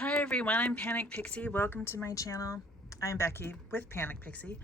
Hi everyone, I'm Panic Pixie. Welcome to my channel. I'm Becky with Panic Pixie.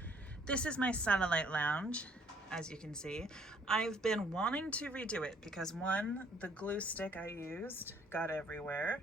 This is my satellite lounge, as you can see. I've been wanting to redo it because one, the glue stick I used got everywhere.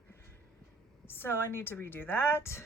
So I need to redo that.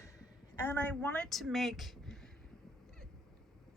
And I wanted to make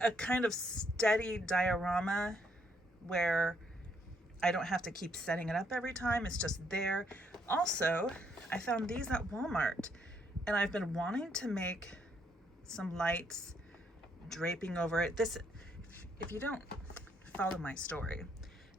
a kind of steady diorama where I don't have to keep setting it up every time. It's just there. Also, I found these at Walmart and I've been wanting to make some lights draping over it. This, if you don't follow my story,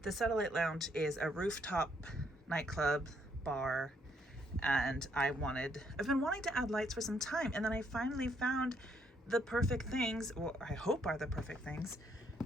the Satellite Lounge is a rooftop nightclub bar, and I've been wanting to add lights for some time, and then I finally found the perfect things, or I hope are the perfect things,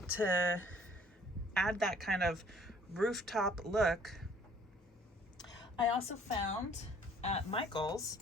to add that kind of rooftop look. I also found at Michael's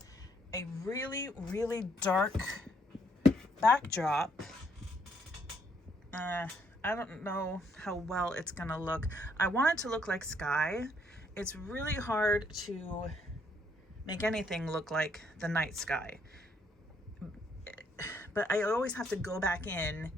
a really, really dark backdrop. I don't know how well it's gonna look. I want it to look like sky. It's really hard to make anything look like the night sky. But I always have to go back in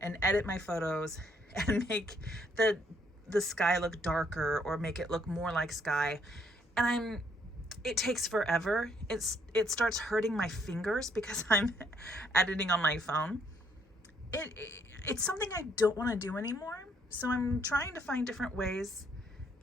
and edit my photos and make the sky look darker or make it look more like sky. And it takes forever. It starts hurting my fingers because I'm editing on my phone. It's something I don't want to do anymore. So I'm trying to find different ways.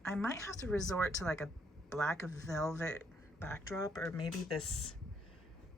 I might have to resort to like a black velvet backdrop, or maybe this,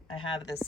I have this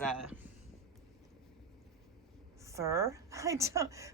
fur.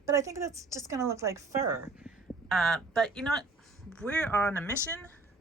But I think that's just gonna look like fur. But you know what? We're on a mission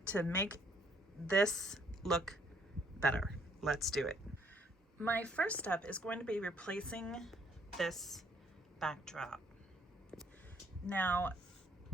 to make this look better. Let's do it. My first step is going to be replacing this backdrop. Now,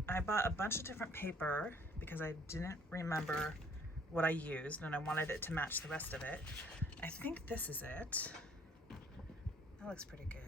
I bought a bunch of different paper because I didn't remember what I used and I wanted it to match the rest of it. I think this is it. That looks pretty good.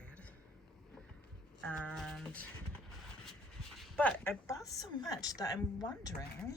But I bought so much that I'm wondering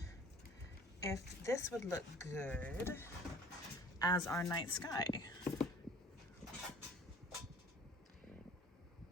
if this would look good as our night sky.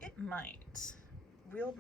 It might. We'll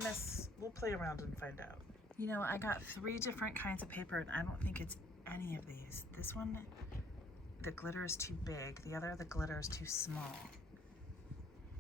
play around and find out. You know, I got 3 different kinds of paper and I don't think it's any of these. This one, the glitter is too big. The other, the glitter is too small.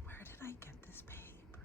Where did I get this paper?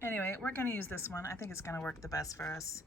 Anyway, we're gonna use this one. I think it's gonna work the best for us.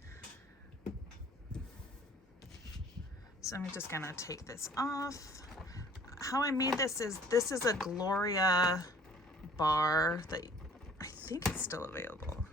So I'm just gonna take this off. How I made this is a Gloria bar that I think is still available.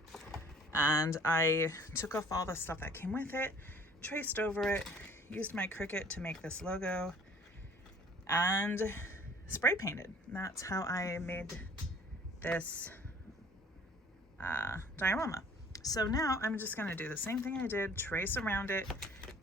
And I took off all the stuff that came with it, traced over it, used my Cricut to make this logo, and spray painted. And that's how I made this diorama. So now I'm just gonna do the same thing I did, trace around it,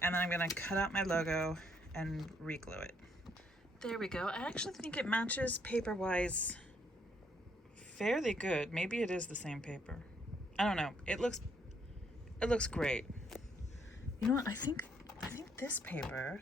and then I'm gonna cut out my logo and re-glue it. There we go. I actually think it matches paper-wise fairly good. Maybe it is the same paper. I don't know. It looks great. You know what? I think this paper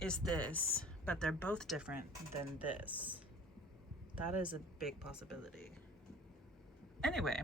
is this, but they're both different than this. That is a big possibility. Anyway,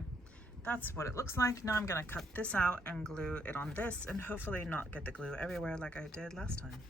that's what it looks like. Now I'm gonna cut this out and glue it on this and hopefully not get the glue everywhere like I did last time.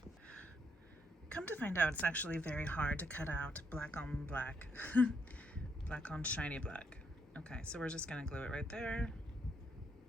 Come to find out, it's actually very hard to cut out black on black. Black on shiny black. Okay, so we're just gonna glue it right there.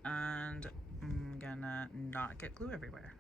And I'm gonna not get glue everywhere.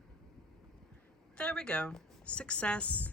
There we go. Success.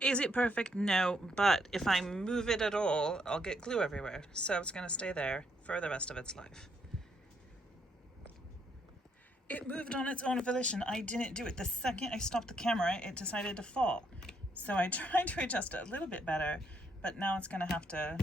Is it perfect? No, but if I move it at all, I'll get glue everywhere. So it's gonna stay there for the rest of its life. It moved on its own volition. I didn't do it. The second I stopped the camera, it decided to fall. So I tried to adjust it a little bit better, but now it's gonna have to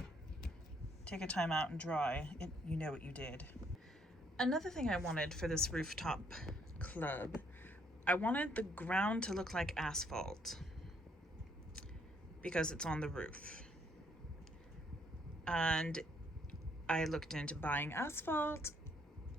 take a time out and dry. You know what you did. Another thing I wanted for this rooftop club, I wanted the ground to look like asphalt because it's on the roof. And I looked into buying asphalt.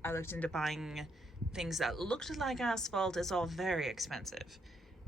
I looked into buying things that looked like asphalt. It's all very expensive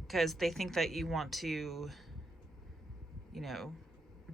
because they think that you want to you know,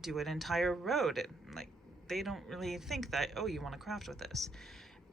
do an entire road. Like, they don't really think that, oh, you want to craft with this.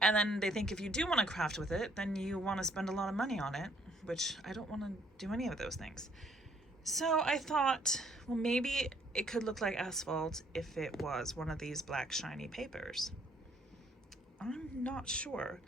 And then they think if you do want to craft with it, then you want to spend a lot of money on it, which I don't want to do any of those things. So I thought, well, maybe it could look like asphalt if it was one of these black shiny papers. I'm not sure,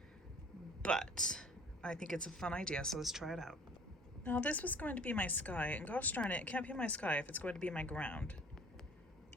but I think it's a fun idea, so let's try it out. Now this was going to be my sky, and gosh darn it, it can't be my sky if it's going to be my ground.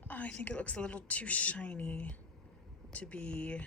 Oh, I think it looks a little too shiny to be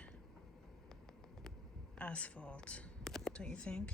asphalt, don't you think?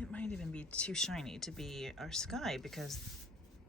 It might even be too shiny to be our sky because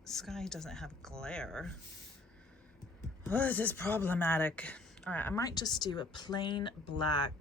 sky doesn't have glare. Oh, this is problematic. All right, I might just do a plain black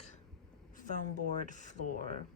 foam board floor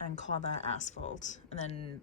and call that asphalt. And then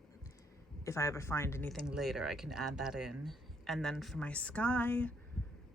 if I ever find anything later, I can add that in. And then for my sky,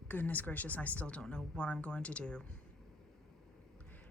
goodness gracious, I still don't know what I'm going to do.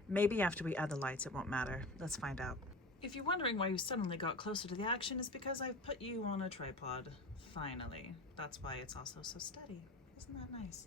Maybe after we add the lights, it won't matter. Let's find out. If you're wondering why you suddenly got closer to the action, is because I've put you on a tripod, finally. That's why it's also so steady. Isn't that nice?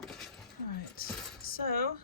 All right, so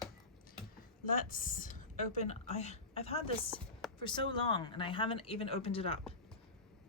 let's open. I've had this for so long and I haven't even opened it up.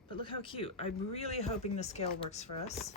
But look how cute. I'm really hoping the scale works for us.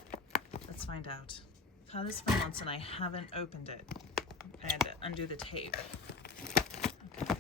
Let's find out. I've had this for months and I haven't opened it. I had to undo the tape. Okay.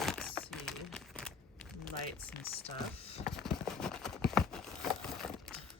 Let's see. Lights and stuff.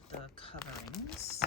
The coverings.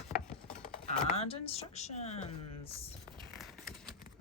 And instructions.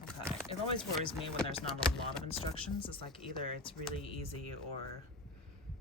Okay. It always worries me when there's not a lot of instructions. It's like either it's really easy or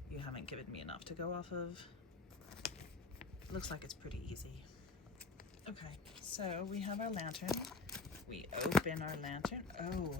you haven't given me enough to go off of. It looks like it's pretty easy. Okay, so we have our lantern. We open our lantern. Oh,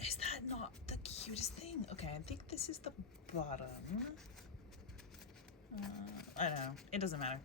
is that not the cutest thing? Okay, I think this is the bottom. I don't know, it doesn't matter.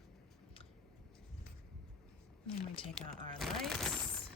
Then we take out our lights.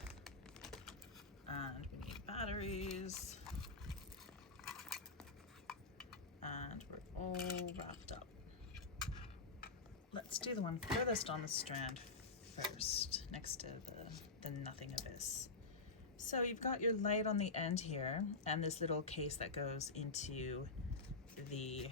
And we need batteries. And we're all wrapped up. Let's do the one furthest on the strand first, next to the nothing abyss. So you've got your light on the end here, and this little case that goes into the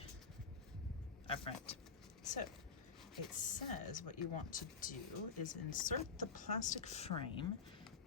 front. So it says what you want to do is insert the plastic frame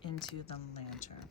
into the lantern.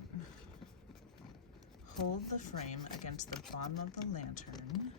Hold the frame against the bottom of the lantern,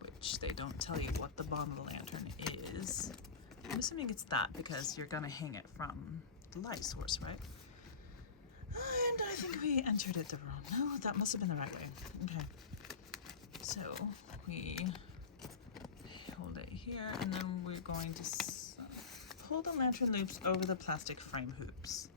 which they don't tell you what the bottom of the lantern is. I'm assuming it's that because you're gonna hang it from the light source, right? And I think we entered it the wrong. No, that must have been the right way. Okay. So we hold it here, and then we're going to pull the lantern loops over the plastic frame hoops.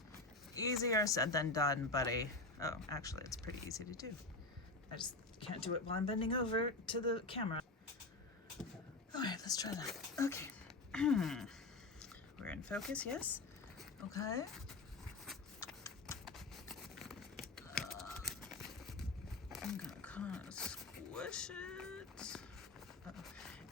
Easier said than done, buddy. Oh, actually, it's pretty easy to do. I just can't do it while I'm bending over to the camera. All right, let's try that. Okay. We're in focus, yes? Okay. I'm gonna kind of squish it.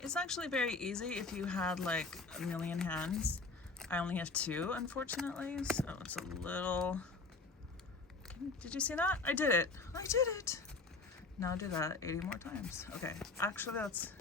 It's actually very easy if you had like a million hands. I only have 2, unfortunately, so it's a little... Did you see that? I did it. I did it. Now do that 80 more times. Okay, actually that's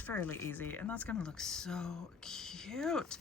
fairly easy, and that's gonna look so cute.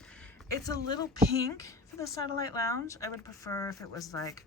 It's a little pink for the satellite lounge. I would prefer if it was like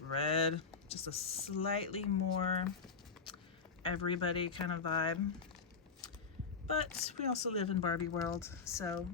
red, just a slightly more everybody kind of vibe. But we also live in Barbie world, so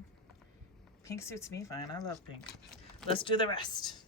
pink suits me fine. I love pink. Let's do the rest.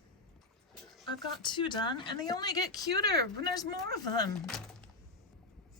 I've got 2 done, and they only get cuter when there's more of them.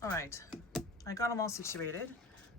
All right, I got them all situated.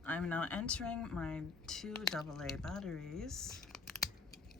I'm now entering my 2 AA batteries.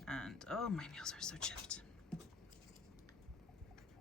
And, oh, my nails are so chipped.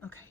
Okay.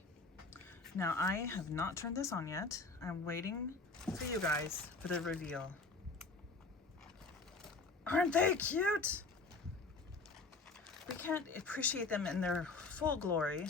Now, I have not turned this on yet. I'm waiting for you guys for the reveal. Aren't they cute? We can't appreciate them in their full glory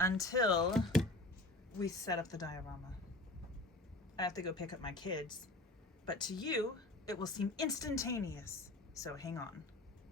until we set up the diorama. I have to go pick up my kids. But to you, it will seem instantaneous. So hang on.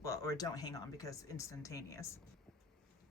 Well, or don't hang on because instantaneous.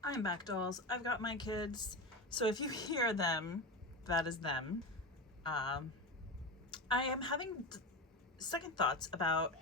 I'm back, dolls. I've got my kids. So if you hear them, that is them. I am having second thoughts about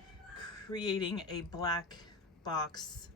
creating a black box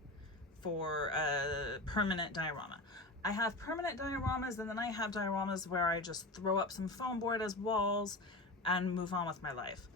for a permanent diorama. I have permanent dioramas, and then I have dioramas where I just throw up some foam board as walls and move on with my life.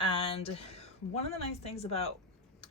And one of the nice things about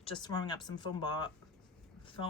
just throwing up some foam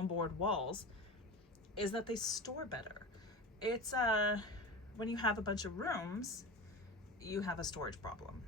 board walls is that they store better. It's when you have a bunch of rooms, you have a storage problem.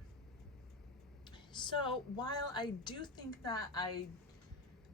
So while I do think that I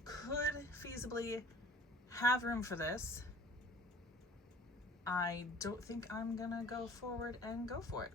could feasibly have room for this, I don't think I'm gonna go forward and go for it.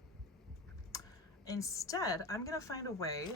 Instead, I'm gonna find a way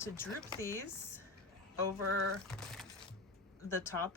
to droop these over the top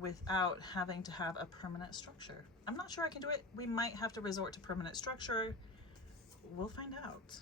without having to have a permanent structure. I'm not sure I can do it. We might have to resort to permanent structure. We'll find out.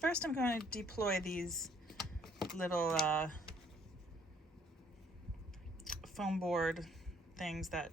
First, I'm going to deploy these little foam board things that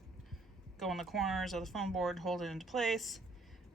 go in the corners of the foam board, hold it into place.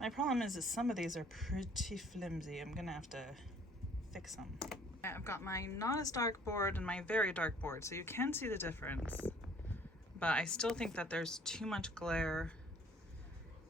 My problem is that some of these are pretty flimsy. I'm gonna have to fix them. I've got my not as dark board and my very dark board, so you can see the difference, but I still think that there's too much glare.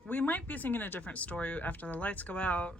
We might be singing a different story after the lights go out.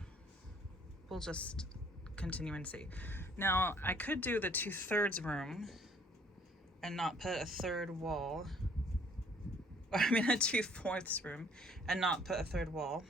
We'll just continue and see. Now, I could do the 2/3 room and not put a third wall. Or I mean a 2/4 room and not put a third wall.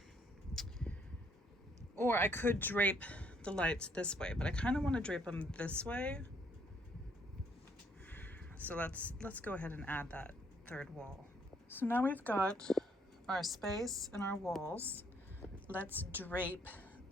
Or I could drape the lights this way, but I kind of want to drape them this way. So let's go ahead and add that third wall. So now we've got our space and our walls. Let's drape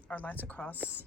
our lights across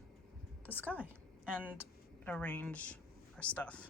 the sky and arrange our stuff.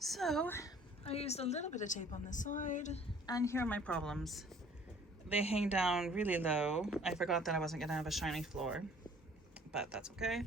So I used a little bit of tape on this side, and here are my problems. They hang down really low. I forgot that I wasn't gonna have a shiny floor, but that's okay.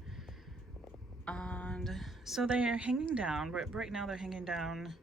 And so they are hanging down, right now they're hanging down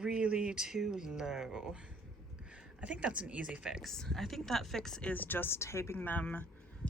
really too low. I think that's an easy fix. I think that fix is just taping them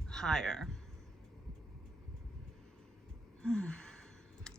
higher.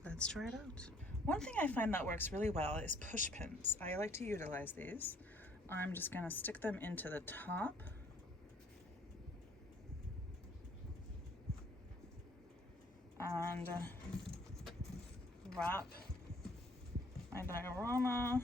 Let's try it out. One thing I find that works really well is push pins. I like to utilize these. I'm just gonna stick them into the top. And wrap my diorama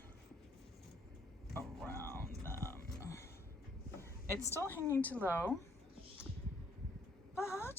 around them. It's still hanging too low, but I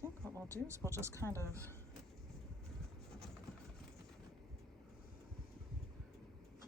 think what we'll do is we'll just kind of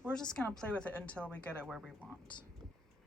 we're just gonna play with it until we get it where we want.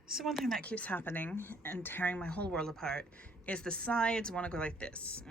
So one thing that keeps happening and tearing my whole world apart is the sides want to go like this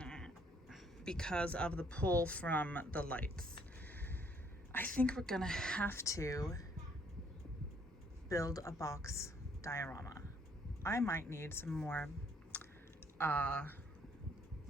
because of the pull from the lights. I think we're gonna have to build a box diorama. I might need some more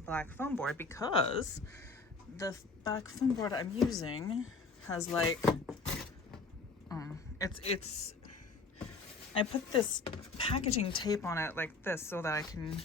black foam board because the black foam board I'm using has like it's I put this packaging tape on it like this so that I can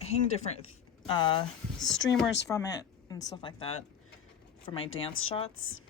hang different streamers from it and stuff like that for my dance shots.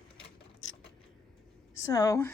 So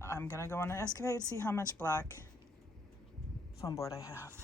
I'm gonna go on an excavate, see how much black foam board I have.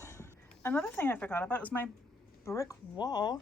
Another thing I forgot about is my brick wall.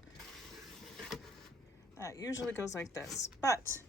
That usually goes like this, but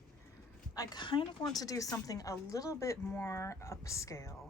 I kind of want to do something a little bit more upscale.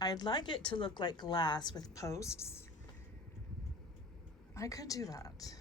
I'd like it to look like glass with posts. I could do that.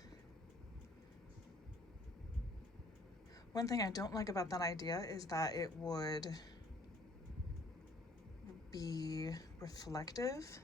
One thing I don't like about that idea is that it would be reflective,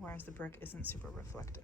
whereas the brick isn't super reflective.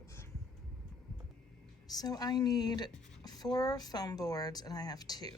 So I need 4 foam boards and I have 2.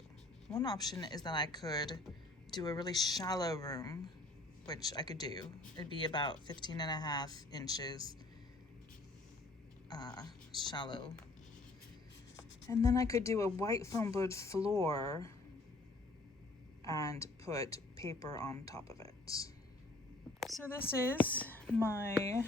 one option is that I could do a really shallow room, which I could do. It'd be about 15.5 inches shallow. And then I could do a white foam board floor and put paper on top of it. So this is my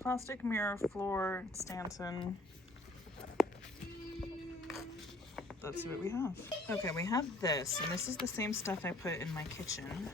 plastic mirror floor stanchion. Let's see what we have. Okay, we have this, and this is the same stuff I put in my kitchen.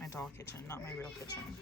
My doll kitchen, not my real kitchen.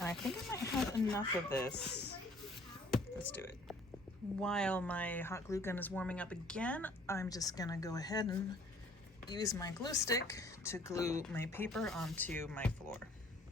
And I think I might have enough of this. Let's do it. While my hot glue gun is warming up again, I'm just gonna go ahead and use my glue stick to glue my paper onto my floor.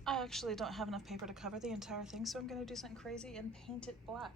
I actually don't have enough paper to cover the entire thing, so I'm gonna do something crazy and paint it black.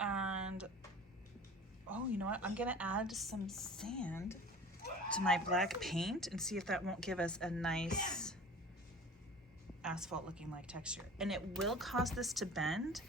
And, oh, you know what? I'm gonna add some sand to my black paint and see if that won't give us a nice asphalt looking like texture. And it will cause this to bend,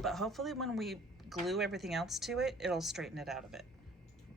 but hopefully when we glue everything else to it, it'll straighten it out of it.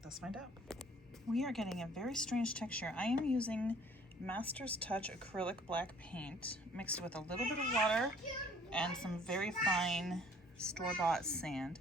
Let's find out. We are getting a very strange texture. I am using Master's Touch acrylic black paint mixed with a little bit of water and some very fine store-bought sand.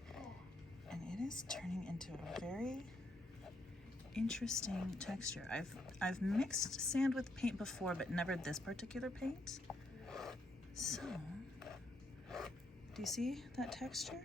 And it is turning into a very interesting texture. I've mixed sand with paint before, but never this particular paint. So, do you see that texture?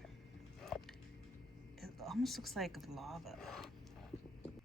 It almost looks like lava.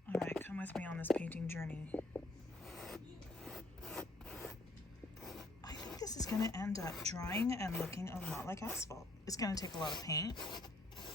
All right, come with me on this painting journey. I think this is gonna end up drying and looking a lot like asphalt. It's gonna take a lot of paint,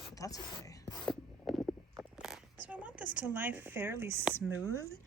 but that's okay. So I want this to lie fairly smooth,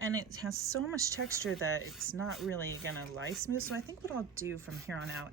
and it has so much texture that it's not really gonna lie smooth. So I think what I'll do from here on out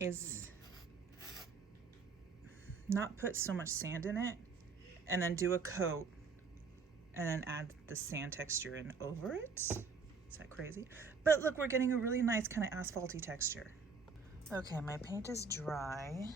is not put so much sand in it, and then do a coat, and then add the sand texture in over it. Is that crazy? But look, we're getting a really nice kind of asphalty texture. Okay, my paint is dry,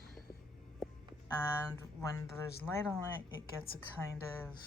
and when there's light on it, it gets a kind of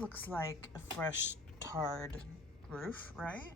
looks like a fresh tarred roof, right?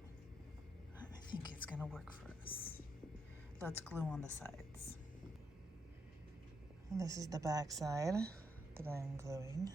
I think it's gonna work for us. Let's glue on the sides. And this is the back side that I'm gluing,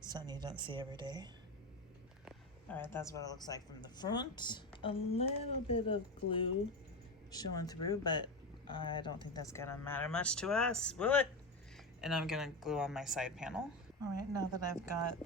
something you don't see every day. All right, that's what it looks like from the front. A little bit of glue showing through, but I don't think that's gonna matter much to us, will it? And I'm gonna glue on my side panel. All right, now that I've got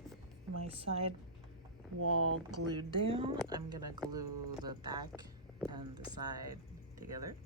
my side wall glued down, I'm gonna glue the back and the side together.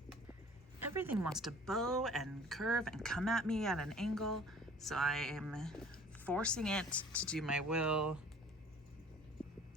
Everything wants to bow and curve and come at me at an angle, so I am forcing it to do my will.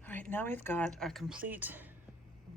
All right, now we've got our complete,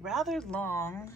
rather long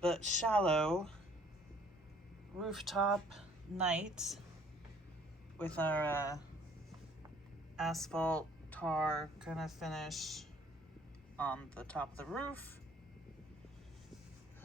but shallow rooftop night with our asphalt tar gonna finish on the top of the roof.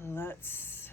Let's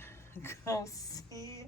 go see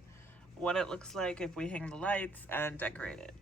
what it looks like if we hang the lights and decorate it.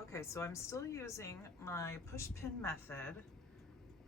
Okay, so I'm still using my push pin method.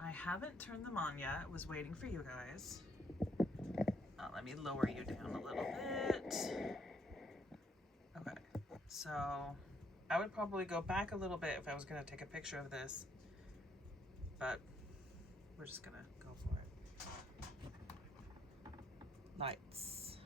I haven't turned them on yet. I was waiting for you guys. Let me lower you down a little bit. Okay, so I would probably go back a little bit if I was gonna take a picture of this, but we're just gonna go for it. Lights.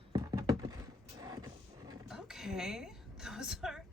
Okay, those are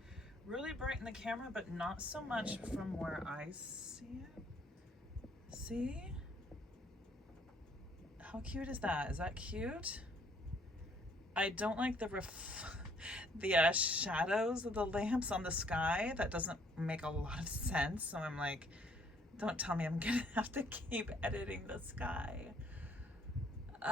really bright in the camera, but not so much from where I see it. See? How cute is that? Is that cute? I don't like the shadows of the lamps on the sky. That doesn't make a lot of sense. So I'm like, don't tell me I'm gonna have to keep editing the sky.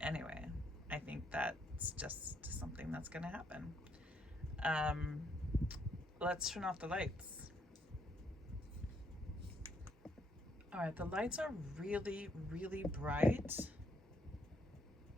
Anyway, I think that's just something that's gonna happen. Let's turn off the lights. All right, the lights are really, really bright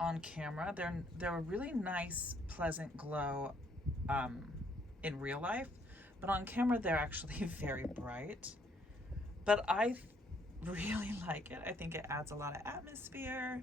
on camera. They're a really nice, pleasant glow in real life, but on camera they're actually very bright. But I really like it. I think it adds a lot of atmosphere.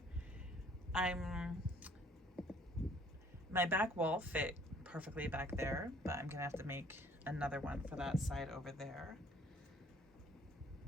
My back wall fit perfectly back there, but I'm gonna have to make another one for that side over there.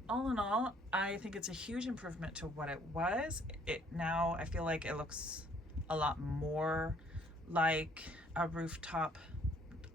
All in all, I think it's a huge improvement to what it was. Now I feel like it looks a lot more like a rooftop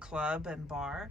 club and bar.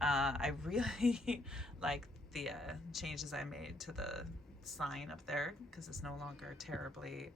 I really like the changes I made to the sign up there, because it's no longer terribly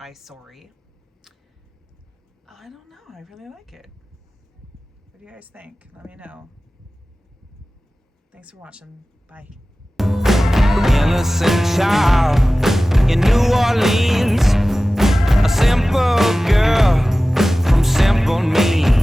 eyesore-y. I don't know, I really like it. What do you guys think? Let me know. Thanks for watching. Bye. Innocent child in New Orleans, a simple girl from simple means.